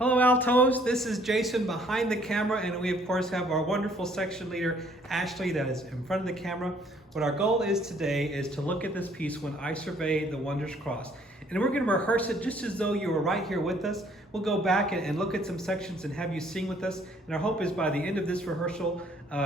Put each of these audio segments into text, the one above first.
Hello Altos, this is Jason behind the camera, and we of course have our wonderful section leader Ashley that is in front of the camera. What our goal is today is to look at this piece, When I Survey the Wondrous Cross. And we're going to rehearse it just as though you were right here with us. We'll go back and look at some sections and have you sing with us. And our hope is by the end of this rehearsal,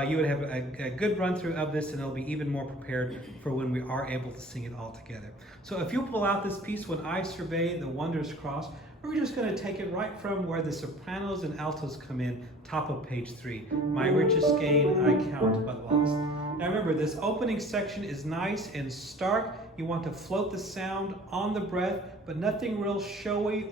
you would have a good run through of this, and it'll be even more prepared for when we are able to sing it all together. So if you'll pull out this piece, When I Survey the Wondrous Cross, we're just going to take it right from where the sopranos and altos come in, top of page 3. My richest gain I count but lost. Now remember, this opening section is nice and stark. You want to float the sound on the breath, but nothing real showy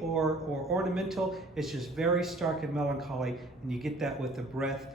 or ornamental. It's just very stark and melancholy, and you get that with the breath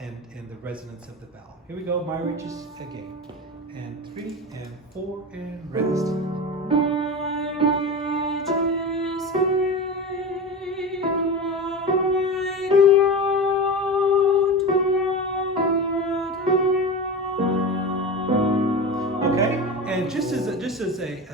and the resonance of the vowel. Here we go, my richest gain. And 3 and 4 and rest. And just as a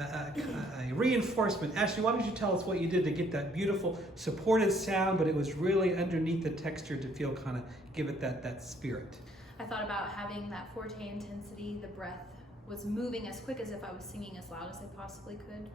reinforcement, Ashley, why don't you tell us what you did to get that beautiful supported sound, but it was really underneath the texture to feel kind of give it that spirit. I thought about having that forte intensity. The breath was moving as quick as if I was singing as loud as I possibly could.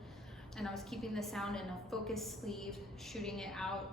And I was keeping the sound in a focused sleeve, shooting it out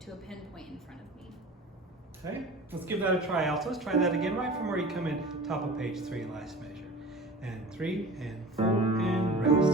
to a pinpoint in front of me. Okay, let's give that a try, Altos. Try that again right from where you come in, top of page 3, last measure. And 3 and 4 and rest.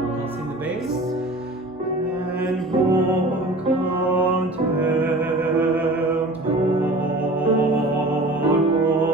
I'll sing the bass. And more contempt on all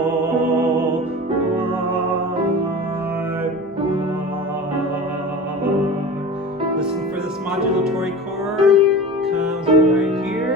Listen for this modulatory chord, comes right here.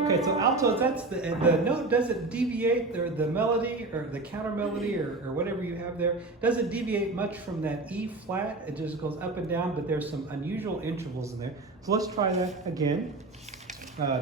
Okay, so alto, that's the note doesn't deviate, or the melody or the counter melody or whatever you have there doesn't deviate much from that E flat. It just goes up and down, but there's some unusual intervals in there. So let's try that again.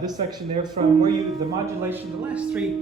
This section there from where the modulation, the last 3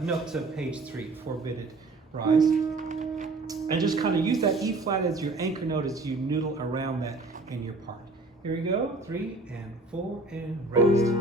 notes of page 3, 4-bitted rise. And just kind of use that E flat as your anchor note as you noodle around that in your part. Here we go, 3 and 4 and rest.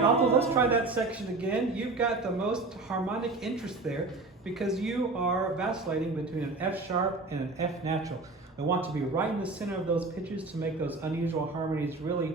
Alto, let's try that section again. You've got the most harmonic interest there because you are vacillating between an F sharp and an F natural. We want to be right in the center of those pitches to make those unusual harmonies really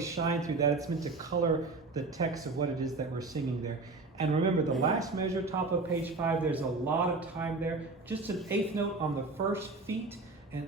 shine through that. It's meant to color the text of what it is that we're singing there. And remember, the last measure, top of page 5, there's a lot of time there. Just an eighth note on the first feet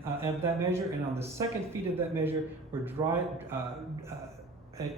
of that measure, and on the second feet of that measure, we're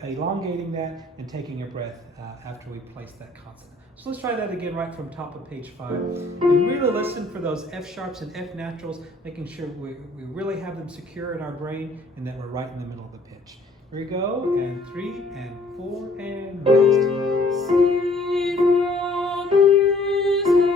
elongating that and taking a breath after we place that consonant. So let's try that again right from top of page 5. And really listen for those F sharps and F naturals, making sure we really have them secure in our brain and that we're right in the middle of the pitch. Here we go, and 3 and 4 and rest. See from his head,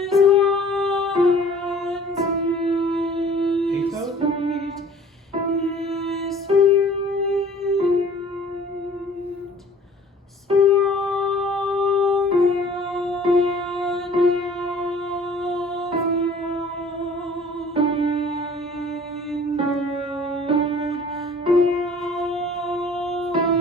his arms, eighth note. His feet,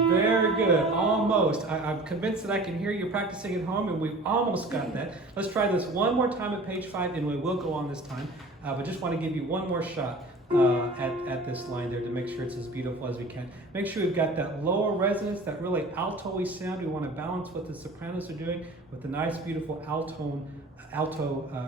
Very good, almost. I'm convinced that I can hear you practicing at home, and we've almost got that. Let's try this one more time at page 5, and we will go on this time. But just want to give you one more shot at this line there to make sure it's as beautiful as we can. Make sure we've got that lower resonance, that really alto-y sound. We want to balance what the sopranos are doing with the nice, beautiful alto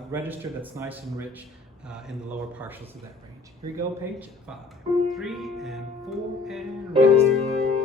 register that's nice and rich in the lower partials of that range. Here we go, page 5. 3 and 4 and rest.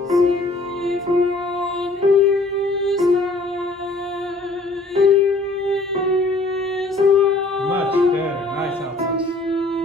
See from his head, his much better, nice altos.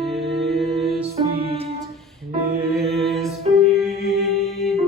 His feet, his feet,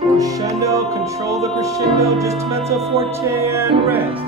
crescendo, control the crescendo, just mezzo forte and rest.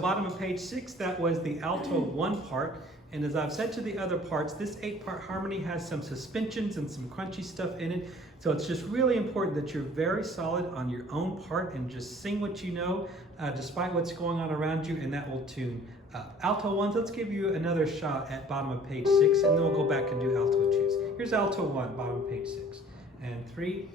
Bottom of page 6, that was the alto 1 part, and as I've said to the other parts, this 8-part harmony has some suspensions and some crunchy stuff in it, so it's just really important that you're very solid on your own part and just sing what you know despite what's going on around you, and that will tune up. Alto 1s, let's give you another shot at bottom of page 6, and then we'll go back and do alto 2s. Here's alto 1, bottom of page 6, and 3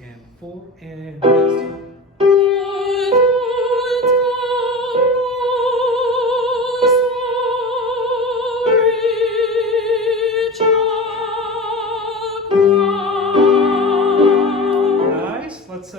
and 4 and rest.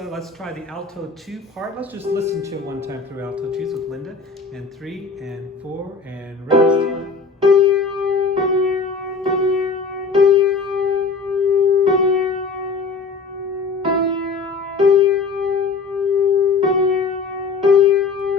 Let's try the alto 2 part. Let's just listen to it one time through alto 2s with Linda. And 3 and 4 and rest.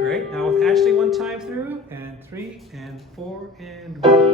Great. Now with Ashley one time through. And 3 and 4 and 1.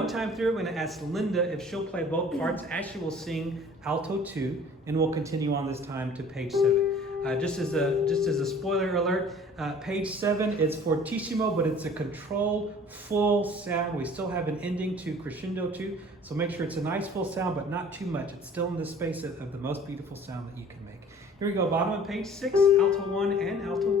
Through, I'm going to ask Linda if she'll play both parts. Ashley will sing alto 2, and we'll continue on this time to page 7. Just as a spoiler alert, page 7 is fortissimo, but it's a controlled full sound. We still have an ending to crescendo 2, so make sure it's a nice full sound, but not too much. It's still in the space of the most beautiful sound that you can make. Here we go, bottom of page 6, alto 1 and alto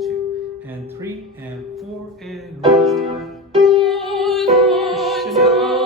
2, and 3 and 4 and rest. Crescendo.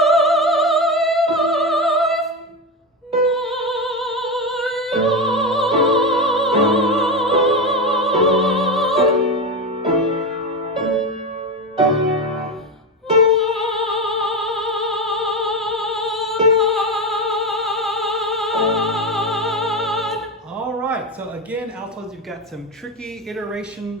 altos, you've got some tricky iteration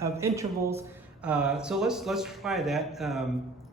of intervals. So let's try that,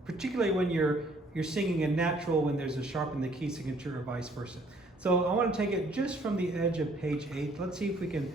particularly when you're singing in natural when there's a sharp in the key signature or vice versa. So I want to take it just from the edge of page 8. Let's see if we can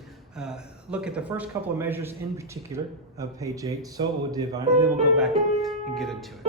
look at the first couple of measures in particular of page 8, so divine, and then we'll go back and get into it.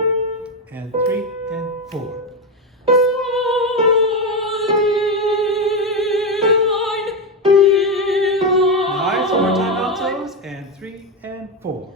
And 3 and 4. Nice, one more time, altos, and 3 and 4.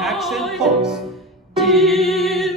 Accent pulse. Here's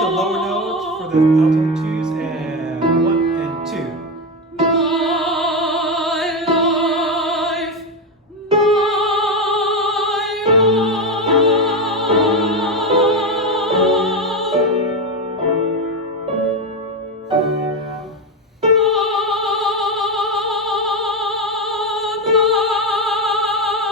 a lower note for the alto 2s and 1 and 2.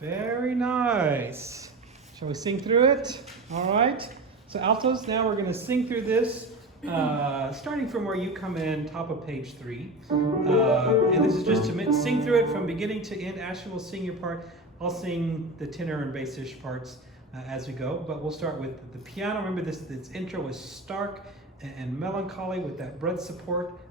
Very nice. Shall we sing through it? All right. So altos, now we're going to sing through this, starting from where you come in, top of page 3. And this is just to sing through it from beginning to end. Ashley will sing your part. I'll sing the tenor and bassish parts as we go. But we'll start with the piano. Remember this intro was stark and melancholy with that breath support,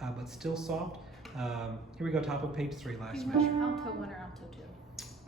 but still soft. Here we go, top of page 3, last measure. Alto 1 or alto 2?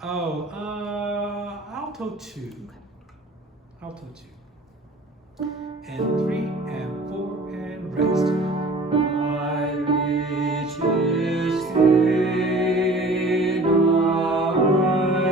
Oh, alto 2. Okay. Alto 2. And 3 and 4 and rest. My riches gain I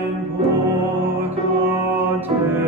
and poor content.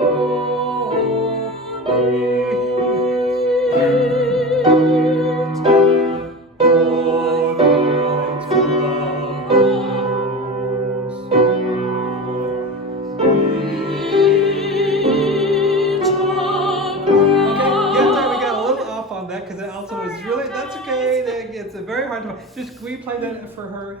It's a very hard to. Just can we play that for her?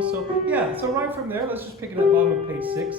So yeah, so right from there, let's just pick it up bottom of page 6,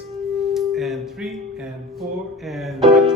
and 3 and 4 and rest.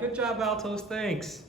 Good job, Altos. Thanks.